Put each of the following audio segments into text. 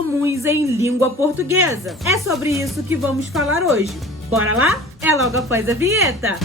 comuns em língua portuguesa. É sobre isso que vamos falar hoje. Bora lá? É logo após a vinheta.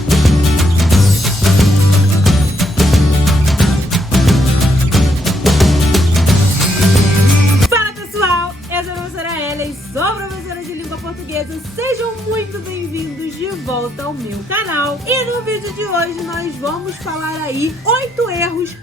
Fala pessoal, eu sou a professora Ellen, sou professora de língua portuguesa. Sejam muito bem-vindos de volta ao meu canal. E no vídeo de hoje nós vamos falar aí 8 erros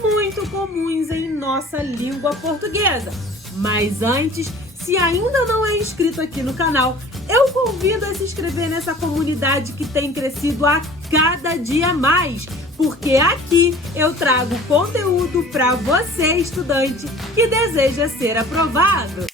muito comuns em nossa língua portuguesa. Mas antes, se ainda não é inscrito aqui no canal, eu convido a se inscrever nessa comunidade que tem crescido a cada dia mais, porque aqui eu trago conteúdo para você, estudante, que deseja ser aprovado.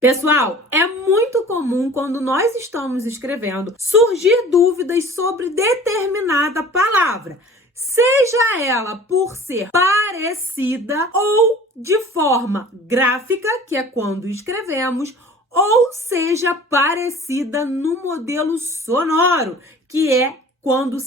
Pessoal, é muito comum quando nós estamos escrevendo surgir dúvidas sobre determinada palavra, seja ela por ser parecida ou de forma gráfica, que é quando escrevemos, ou seja parecida no modelo sonoro, que é quando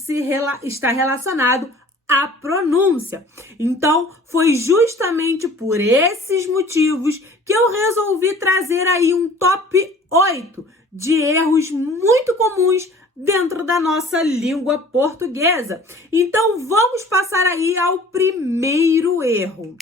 está relacionado à pronúncia. Então, foi justamente por esses motivos que eu resolvi trazer aí um top 8 de erros muito comuns dentro da nossa língua portuguesa. Então, vamos passar aí ao primeiro erro.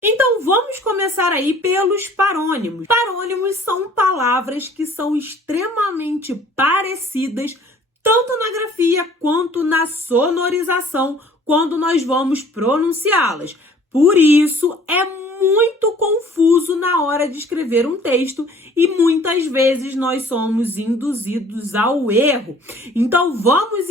Então, vamos começar aí pelos parônimos. Parônimos são palavras que são extremamente parecidas, tanto na grafia quanto na sonorização, quando nós vamos pronunciá-las. Por isso, é muito confuso na hora de escrever um texto e muitas vezes nós somos induzidos ao erro. Então, vamos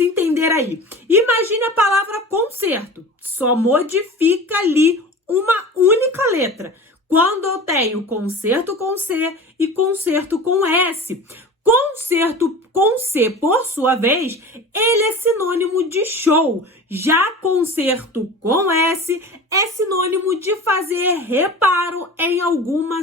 entender aí. Imagine a palavra concerto. Só modifica ali uma única letra. Quando eu tenho concerto com C e concerto com S. Concerto com C, por sua vez, ele é sinônimo de show. Já concerto com S é sinônimo de fazer reparo em alguma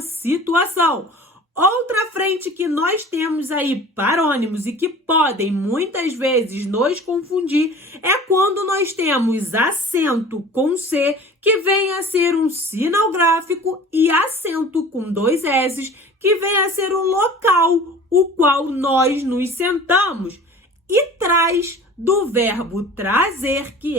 situação. Outra frente que nós temos aí parônimos e que podem muitas vezes nos confundir é quando nós temos acento com C, que vem a ser um sinal gráfico, e acento com 2 S, que vem a ser o local o qual nós nos sentamos, e traz do verbo trazer, que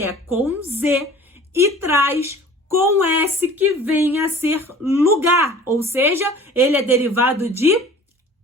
é com Z, e traz com S, que vem a ser lugar, ou seja, ele é derivado de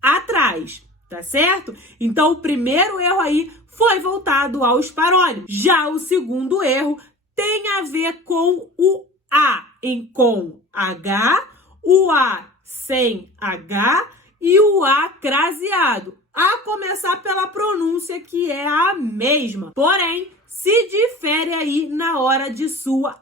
atrás, tá certo? Então, o primeiro erro aí foi voltado aos parônimos. Já o segundo erro tem a ver com o A em com H, o A sem H e o A craseado, a começar pela pronúncia, que é a mesma, porém se difere aí na hora de sua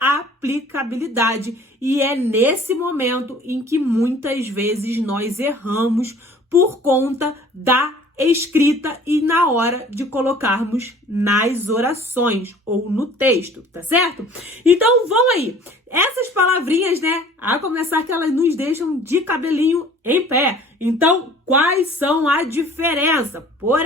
aplicabilidade, e é nesse momento em que muitas vezes nós erramos por conta da escrita e na hora de colocarmos nas orações ou no texto, tá certo? Então, vamos aí. Essas palavrinhas, né, a começar que elas nos deixam de cabelinho em pé. Então, quais são a diferença? Por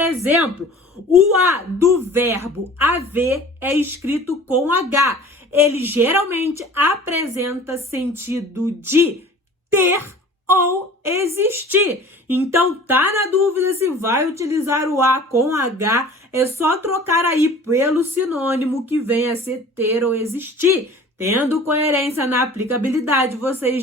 exemplo, o A do verbo haver é escrito com H. Ele geralmente apresenta sentido de ter ou existir. Então, tá na dúvida se vai utilizar o A com H, é só trocar aí pelo sinônimo que vem a ser ter ou existir. Tendo coerência na aplicabilidade, vocês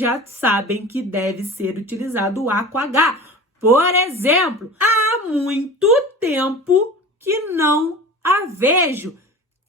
já sabem que deve ser utilizado o A com H. Por exemplo, há muito tempo que não a vejo.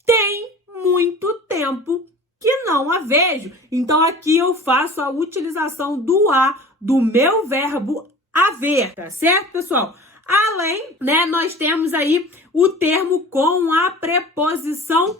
Tem muito tempo que não a vejo. Então, aqui eu faço a utilização do A do meu verbo haver, tá certo, pessoal? Além, né, nós temos aí o termo com a preposição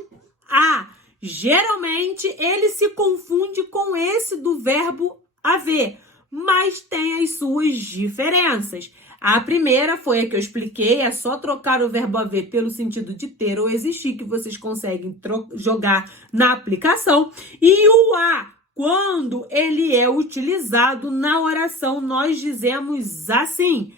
a. Geralmente, ele se confunde com esse do verbo haver, mas tem as suas diferenças. A primeira foi a que eu expliquei, é só trocar o verbo haver pelo sentido de ter ou existir, que vocês conseguem jogar na aplicação. E o a, quando ele é utilizado na oração, nós dizemos assim: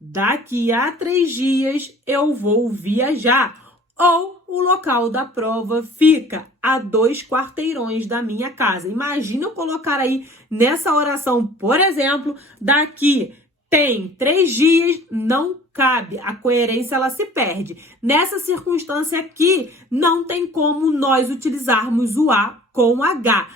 daqui a 3 dias eu vou viajar. Ou o local da prova fica a 2 quarteirões da minha casa. Imagina eu colocar aí nessa oração, por exemplo, daqui tem 3 dias, não cabe. A coerência, ela se perde. Nessa circunstância aqui, não tem como nós utilizarmos o A com H.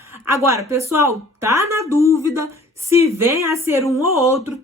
Agora, pessoal, tá na dúvida? Se vem a ser um ou outro,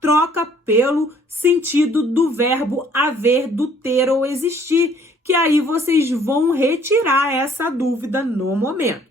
troca pelo sentido do verbo haver, do ter ou existir, que aí vocês vão retirar essa dúvida no momento.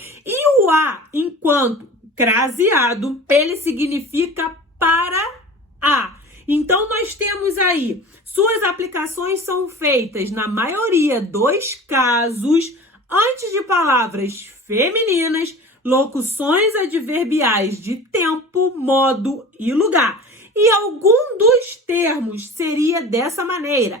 E o A, enquanto craseado, ele significa para a. Então, nós temos aí, suas aplicações são feitas, na maioria dos casos, antes de palavras femininas, locuções adverbiais de tempo, modo e lugar. E algum dos termos seria dessa maneira.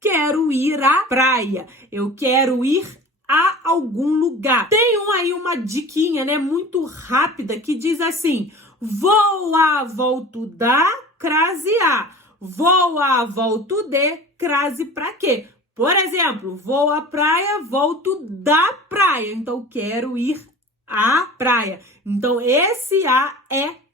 Quero ir à praia. Eu quero ir a algum lugar. Tem aí uma diquinha, né, muito rápida, que diz assim: vou a, volto da, crase a. Vou a, volto de, crase pra quê? Por exemplo, vou à praia, volto da praia. Então, quero ir à praia. Então, esse a é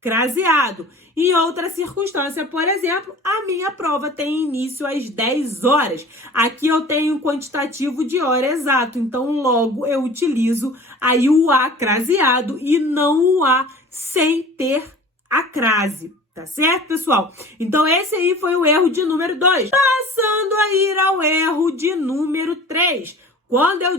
craseado. Em outra circunstância, por exemplo, a minha prova tem início às 10 horas. Aqui eu tenho um quantitativo de hora exato, então logo eu utilizo aí o A craseado e não o A sem ter a crase. Tá certo, pessoal? Então esse aí foi o erro de número 2. Passando a ir ao erro de número 3. Quando eu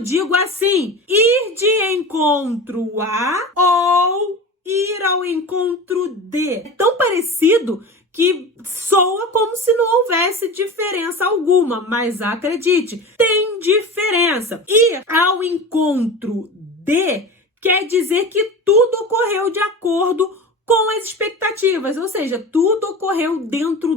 digo assim, ir de encontro a ou ir ao encontro de. É tão parecido que soa como se não houvesse diferença alguma, mas acredite, tem diferença. Ir ao encontro de quer dizer que tudo ocorreu de acordo com as expectativas, ou seja, tudo ocorreu dentro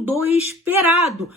do esperado.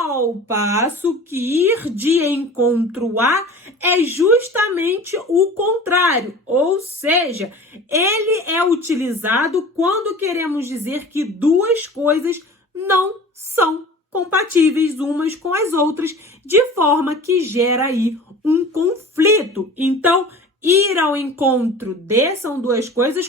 Ao passo que ir de encontro a é justamente o contrário, ou seja, ele é utilizado quando queremos dizer que duas coisas não são compatíveis umas com as outras, de forma que gera aí um conflito. Então, ir ao encontro de são duas coisas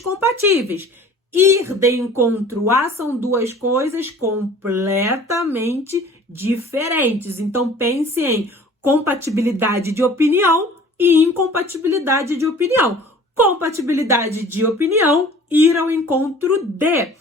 compatíveis. Ir de encontro a são duas coisas completamente diferentes. Então, pense em compatibilidade de opinião e incompatibilidade de opinião. Compatibilidade de opinião, ir ao encontro de.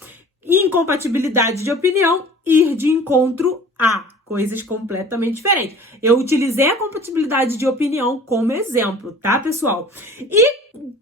Incompatibilidade de opinião, ir de encontro a. Coisas completamente diferentes. Eu utilizei a compatibilidade de opinião como exemplo, tá, pessoal? E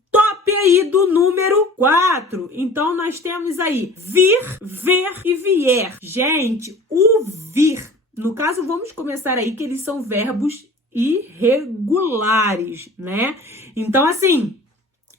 top aí do número 4. Então, nós temos aí vir, ver e vier. Gente, o vir, no caso, vamos começar aí que eles são verbos irregulares, né? Então, assim,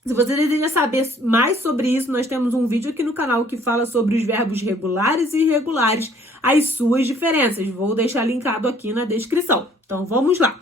se você deseja saber mais sobre isso, nós temos um vídeo aqui no canal que fala sobre os verbos regulares e irregulares, as suas diferenças. Vou deixar linkado aqui na descrição. Então, vamos lá.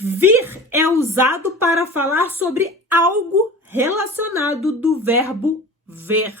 Vir é usado para falar sobre algo relacionado do verbo ver.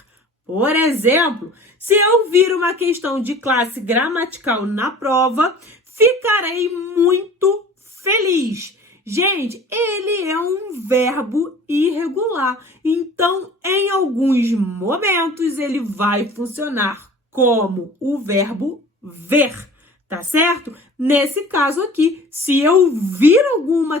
Por exemplo, se eu vir uma questão de classe gramatical na prova, ficarei muito feliz. Gente, ele é um verbo irregular. Então, em alguns momentos, ele vai funcionar como o verbo ver, tá certo? Nesse caso aqui, se eu vir alguma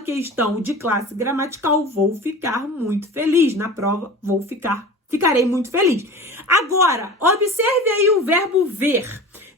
questão de classe gramatical, vou ficar muito feliz. Na prova, ficarei muito feliz. Agora, observe aí o verbo ver.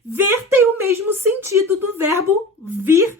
Ver tem o mesmo sentido do verbo vir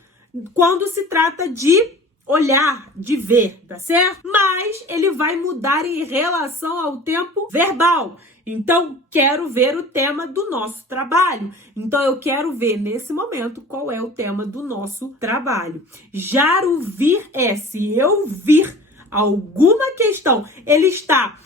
quando se trata de olhar, de ver, tá certo? Mas ele vai mudar em relação ao tempo verbal. Então, quero ver o tema do nosso trabalho. Então, eu quero ver, nesse momento, qual é o tema do nosso trabalho. Já o vir é, se eu vir alguma questão, ele está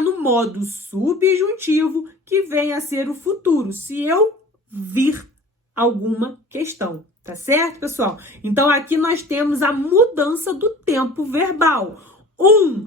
no modo subjuntivo, que vem a ser o futuro. Se eu vir alguma questão. Tá certo, pessoal? Então, aqui nós temos a mudança do tempo verbal. Um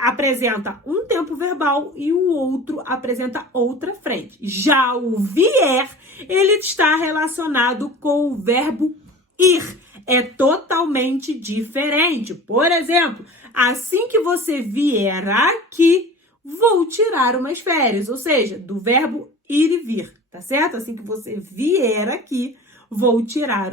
apresenta um tempo verbal e o outro apresenta outra frente. Já o vier, ele está relacionado com o verbo ir. é totalmente diferente. Por exemplo, assim que você vier aqui, vou tirar umas férias. Ou seja, do verbo ir e vir, tá certo? Assim que você vier aqui, vou tirar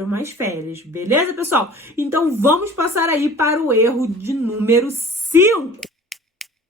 umas férias. Beleza, pessoal? Então, vamos passar aí para o erro de número 5.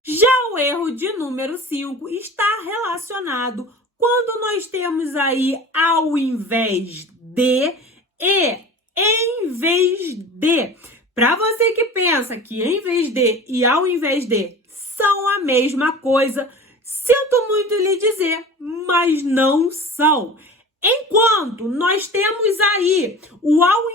Já o erro de número 5 está relacionado quando nós temos aí ao invés de e em vez de. Para você que pensa que em vez de e ao invés de são a mesma coisa, sinto muito lhe dizer, mas não são. Enquanto nós temos aí o ao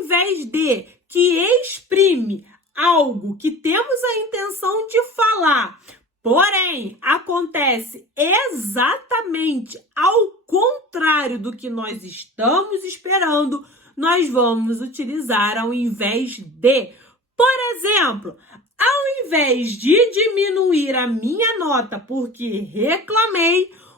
invés de, que exprime algo que temos a intenção de falar, porém acontece exatamente ao contrário do que nós estamos esperando, nós vamos utilizar ao invés de. Por exemplo, ao invés de diminuir a minha nota porque reclamei,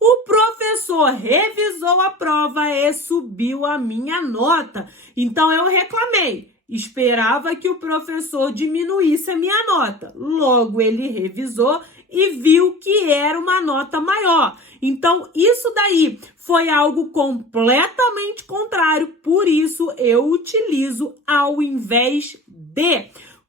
o professor revisou a prova e subiu a minha nota. Então, eu reclamei. Esperava que o professor diminuísse a minha nota. Logo, ele revisou e viu que era uma nota maior. Então, isso daí foi algo completamente contrário. Por isso, eu utilizo ao invés de.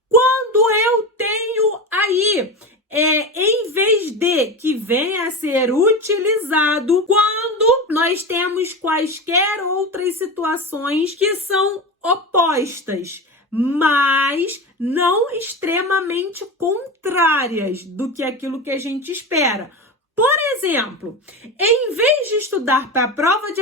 Quando eu tenho aí em vez de, que vem a ser utilizado quando nós temos quaisquer outras situações que são opostas, mas não extremamente contrárias do que aquilo que a gente espera. Por exemplo, em vez de estudar para a prova de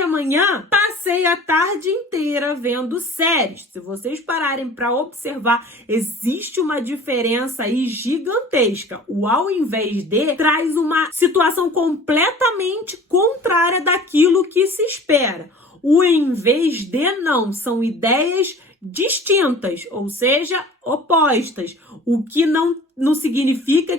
amanhã, passei a tarde inteira vendo séries. Se vocês pararem para observar, existe uma diferença aí gigantesca. O ao invés de traz uma situação completamente contrária daquilo que se espera. O em vez de não, são ideias distintas, ou seja, opostas, o que não significa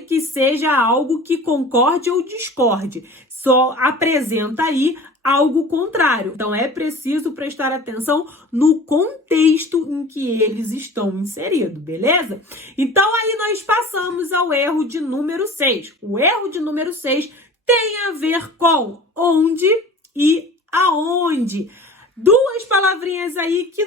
que seja algo que concorde ou discorde, só apresenta aí algo contrário. Então, é preciso prestar atenção no contexto em que eles estão inseridos, beleza? Então, aí nós passamos ao erro de número 6. O erro de número 6 tem a ver com onde e aonde. Duas palavrinhas aí que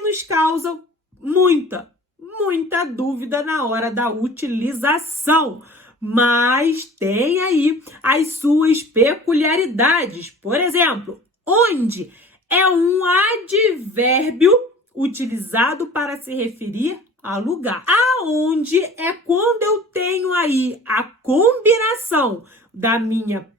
nos causam muita dúvida na hora da utilização. Mas tem aí as suas peculiaridades. Por exemplo, onde é um advérbio utilizado para se referir a lugar. Aonde é quando eu tenho aí a combinação da minha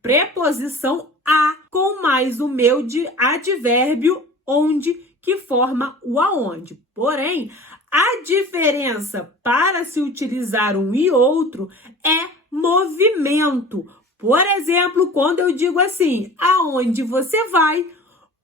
preposição a com mais o meu advérbio onde, que forma o aonde. Porém, a diferença para se utilizar um e outro é movimento. Por exemplo, quando eu digo assim, aonde você vai,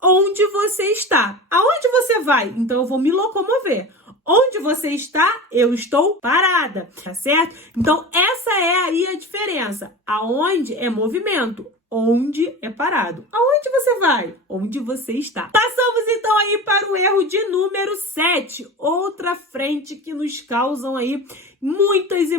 onde você está. Aonde você vai? Então, eu vou me locomover. Onde você está, eu estou parada, tá certo? Então, essa é aí a diferença. Aonde é movimento, onde é parado. Aonde você vai? Onde você está. Passamos então aí para o erro de número 7. Outra frente que nos causam aí muitas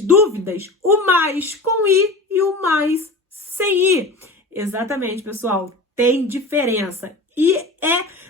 dúvidas. O mais com i e o mais sem i. Exatamente, pessoal. Tem diferença. E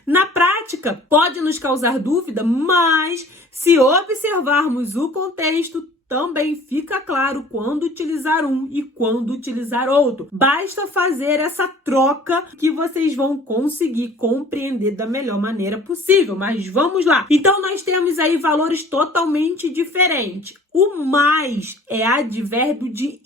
na prática, pode nos causar dúvida, mas se observarmos o contexto, também fica claro quando utilizar um e quando utilizar outro. Basta fazer essa troca que vocês vão conseguir compreender da melhor maneira possível. Mas vamos lá. Então, nós temos aí valores totalmente diferentes. O mais é advérbio de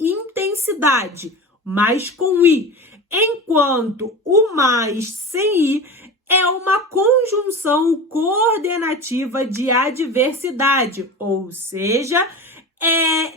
intensidade, mais com i. Enquanto o mais sem i é uma conjunção coordenativa de adversidade, ou seja,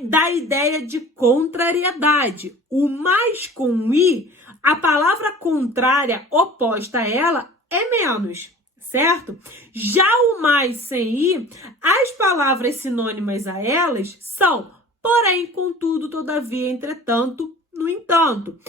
da ideia de contrariedade. O mais com i, a palavra contrária oposta a ela é menos, certo? Já o mais sem i, as palavras sinônimas a elas são porém, contudo, todavia, entretanto, no entanto.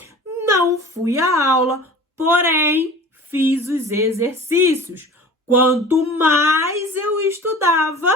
Não fui à aula, porém, fiz os exercícios. Quanto mais eu estudava,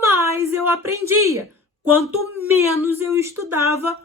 mais eu aprendia. Quanto menos eu estudava,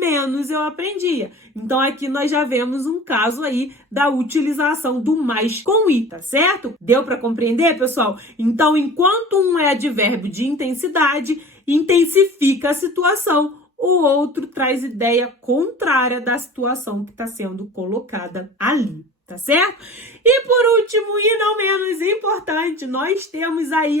menos eu aprendia. Então aqui nós já vemos um caso aí da utilização do mais com i, tá certo? Deu para compreender, pessoal? Então, enquanto um é advérbio de intensidade, intensifica a situação, o outro traz ideia contrária da situação que está sendo colocada ali. Tá certo? E por último, e não menos importante, nós temos aí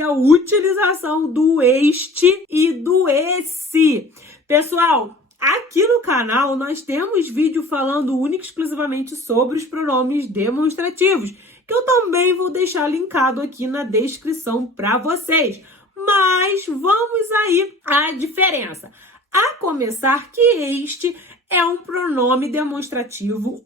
a utilização do este e do esse. Pessoal, aqui no canal nós temos vídeo falando única e exclusivamente sobre os pronomes demonstrativos, que eu também vou deixar linkado aqui na descrição para vocês. Mas vamos aí à diferença. A começar que este é um pronome demonstrativo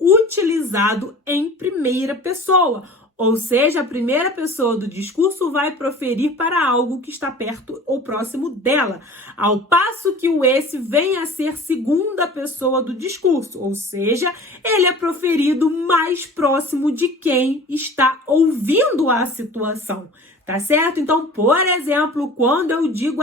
utilizado em primeira pessoa, ou seja, a primeira pessoa do discurso vai proferir para algo que está perto ou próximo dela, ao passo que o esse vem a ser segunda pessoa do discurso, ou seja, ele é proferido mais próximo de quem está ouvindo a situação. Tá certo? Então, por exemplo, quando eu digo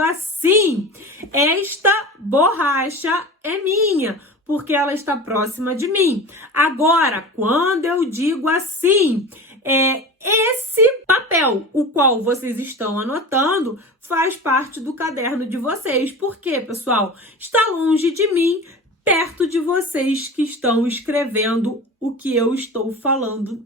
assim, esta borracha é minha, porque ela está próxima de mim. Agora, quando eu digo assim, esse papel, o qual vocês estão anotando, faz parte do caderno de vocês. Por quê, pessoal? Está longe de mim, perto de vocês que estão escrevendo o que eu estou falando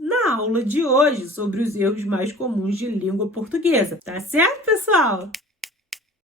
na aula de hoje sobre os erros mais comuns de língua portuguesa. Tá certo, pessoal?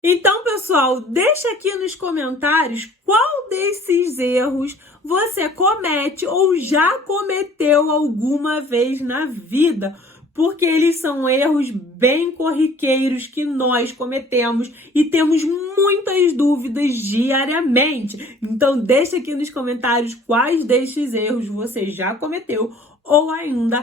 Então, pessoal, deixa aqui nos comentários qual desses erros você comete ou já cometeu alguma vez na vida, porque eles são erros bem corriqueiros que nós cometemos e temos muitas dúvidas diariamente. Então, deixa aqui nos comentários quais destes erros você já cometeu ou ainda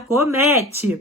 comete.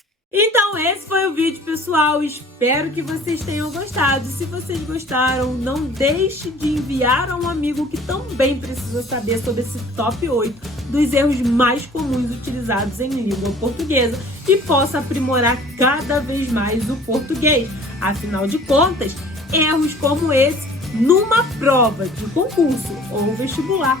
Então, esse foi o vídeo, pessoal. Espero que vocês tenham gostado. Se vocês gostaram, não deixe de enviar a um amigo que também precisa saber sobre esse top 8 dos erros mais comuns utilizados em língua portuguesa e possa aprimorar cada vez mais o português. Afinal de contas, erros como esse, numa prova de concurso ou vestibular,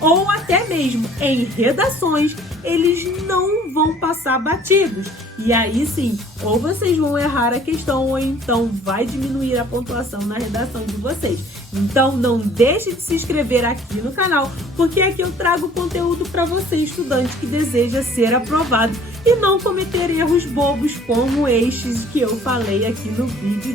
ou até mesmo em redações, eles não vão passar batidos. E aí sim, ou vocês vão errar a questão, ou então vai diminuir a pontuação na redação de vocês. Então não deixe de se inscrever aqui no canal, porque aqui eu trago conteúdo para você, estudante que deseja ser aprovado e não cometer erros bobos como estes que eu falei aqui no vídeo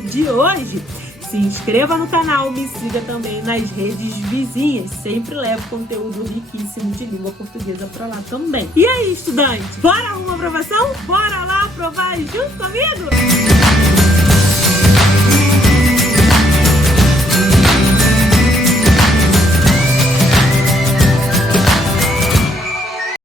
de hoje. Se inscreva no canal, me siga também nas redes vizinhas. Sempre levo conteúdo riquíssimo de língua portuguesa pra lá também. E aí, estudante? Bora uma aprovação? Bora lá aprovar junto comigo?